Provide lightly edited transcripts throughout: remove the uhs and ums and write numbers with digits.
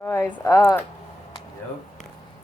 Rise up. Yep.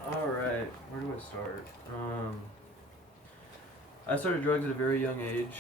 Alright, where do I start? I started drugs at a very young age.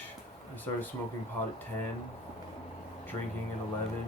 I started smoking pot at 10, drinking at 11.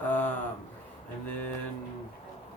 And then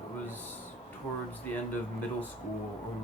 it was towards the end of middle school,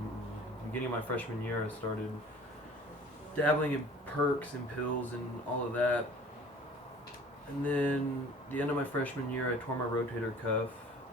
beginning of my freshman year, I started dabbling in perks and pills and all of that. And then the end of my freshman year, I tore my rotator cuff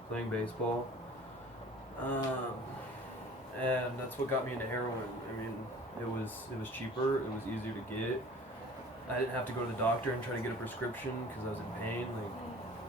playing baseball. And that's what got me into heroin. I mean, it was cheaper, it was easier to get. I didn't have to go to the doctor and try to get a prescription because I was in pain. Like,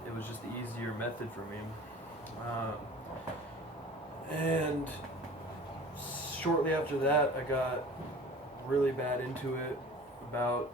it was just the easier method for me. And shortly after that, I got really bad into it. About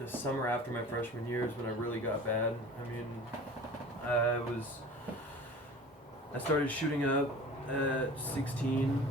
the summer after my freshman year is when I really got bad. I mean, I started shooting up at 16.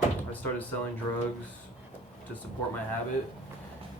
I started selling drugs to support my habit.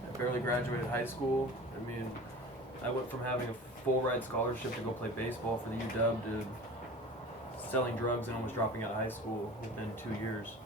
I barely graduated high school. I mean, I went from having a full ride scholarship to go play baseball for the UW to selling drugs and almost dropping out of high school within 2 years.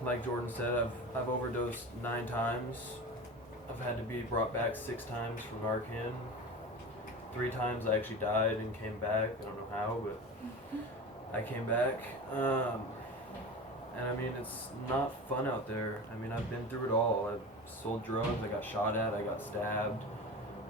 Like Jordan said, I've overdosed 9 times. I've had to be brought back 6 times for Narcan. 3 times I actually died and came back. I don't know how, but I came back. And I mean, it's not fun out there. I mean, I've been through it all. I've sold drugs, I got shot at, I got stabbed,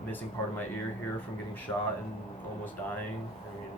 missing part of my ear here from getting shot and almost dying. I mean,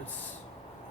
it's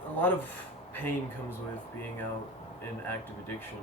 a lot of pain comes with being out in active addiction,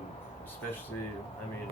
especially, I mean,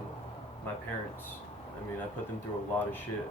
my parents. I mean, I put them through a lot of shit.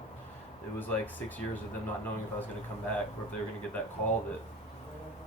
It was like 6 years of them not knowing if I was going to come back or if they were going to get that call that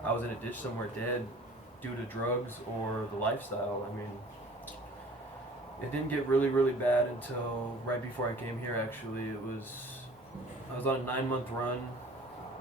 I was in a ditch somewhere dead due to drugs or the lifestyle. I mean, it didn't get really, really bad until right before I came here, actually. I was on a 9-month run.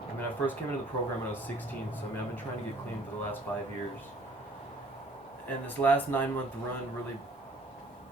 I mean, I first came into the program when I was 16, so I mean, I've been trying to get clean for the last 5 years. And this last 9-month run really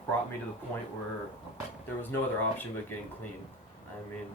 brought me to the point where there was no other option but getting clean. I mean,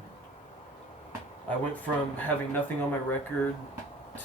I went from having nothing on my record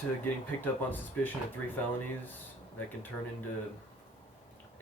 to getting picked up on suspicion of 3 felonies that can turn into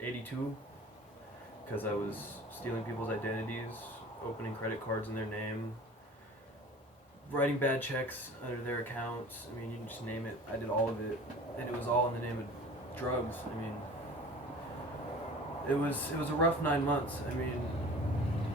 82 because I was stealing people's identities, opening credit cards in their name, writing bad checks under their accounts. I mean, you can just name it. I did all of it, and it was all in the name of drugs. I mean, it was a rough 9 months. I mean,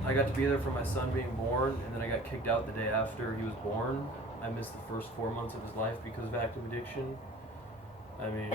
I got to be there for my son being born, and then I got kicked out the day after he was born. I missed the first 4 months of his life because of active addiction. I mean,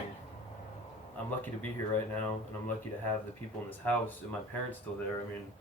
I'm lucky to be here right now, and I'm lucky to have the people in this house and my parents still there. I mean,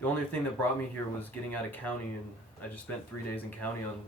the only thing that brought me here was getting out of county, and I just spent 3 days in county on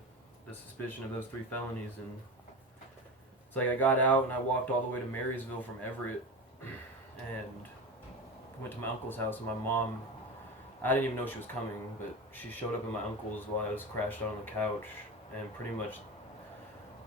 the suspicion of those 3 felonies. And it's like I got out and I walked all the way to Marysville from Everett and went to my uncle's house, and my mom, I didn't even know she was coming, but she showed up at my uncle's while I was crashed out on the couch and pretty much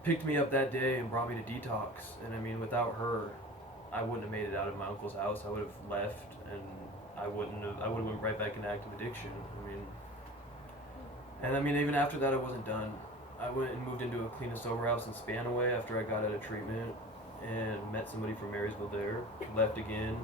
picked me up that day and brought me to detox. And I mean, without her, I wouldn't have made it out of my uncle's house. I would have left, and I would have went right back into active addiction. I mean, even after that, I wasn't done. I went and moved into a clean and sober house in Spanaway after I got out of treatment and met somebody from Marysville there. Left again.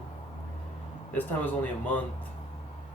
This time it was only a month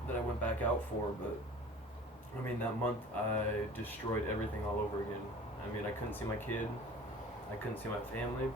that I went back out for, but I mean, that month I destroyed everything all over again. I mean, I couldn't see my kid, I couldn't see my family,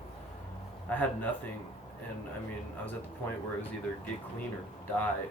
I had nothing, and I mean, I was at the point where it was either get clean or die.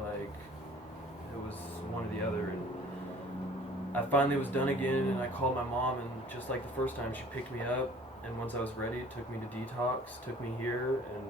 Like, it was one or the other, and I finally was done again, and I called my mom, and just like the first time, she picked me up, and once I was ready, took me to detox, took me here, and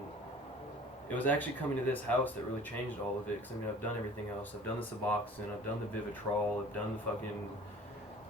it was actually coming to this house that really changed all of it. Because I mean, I've done everything else. I've done the Suboxone, I've done the Vivitrol, I've done the fucking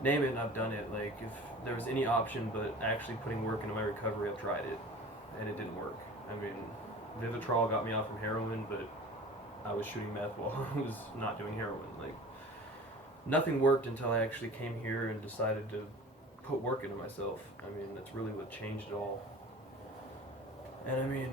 name it, and I've done it. Like, if there was any option but actually putting work into my recovery, I've tried it, and it didn't work. I mean, Vivitrol got me off from heroin, but I was shooting meth while I was not doing heroin. Like, nothing worked until I actually came here and decided to put work into myself. I mean, that's really what changed it all. And I mean,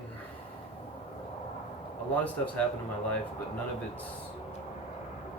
a lot of stuff's happened in my life, but none of it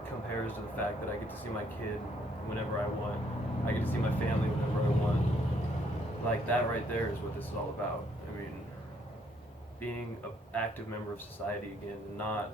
compares to the fact that I get to see my kid whenever I want. I get to see my family whenever I want. Like that right there is what this is all about. I mean, being an active member of society again, and not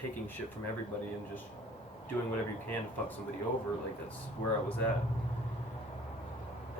taking shit from everybody and just doing whatever you can to fuck somebody over. Like that's where I was at.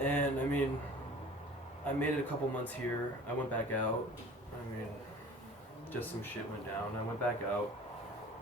And I mean, I made it a couple months here. I went back out. I mean, just some shit went down. I went back out.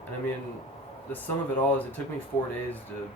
And I mean, the sum of it all is it took me 4 days to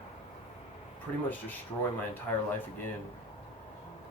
pretty much destroy my entire life again.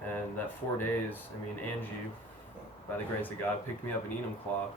And that 4 days, I mean, Angie, by the grace of God, picked me up in Enumclaw.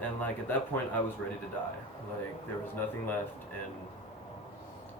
And like at that point, I was ready to die. Like there was nothing left, and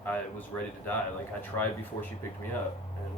I was ready to die. Like I tried before she picked me up, and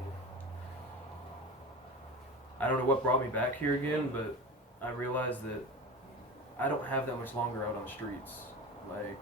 I don't know what brought me back here again, but I realized that I don't have that much longer out on the streets. Like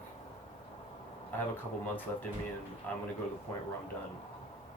I have a couple months left in me, and I'm gonna go to the point where I'm done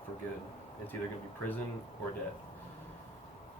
for good. It's either gonna be prison or death.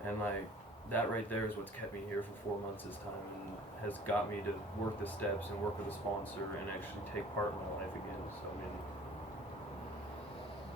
And like that right there is what's kept me here for 4 months this time, and has got me to work the steps and work with a sponsor and actually take part in my life again. So I mean,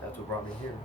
that's what brought me here.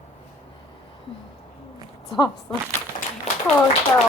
It's awesome. Oh, Cal.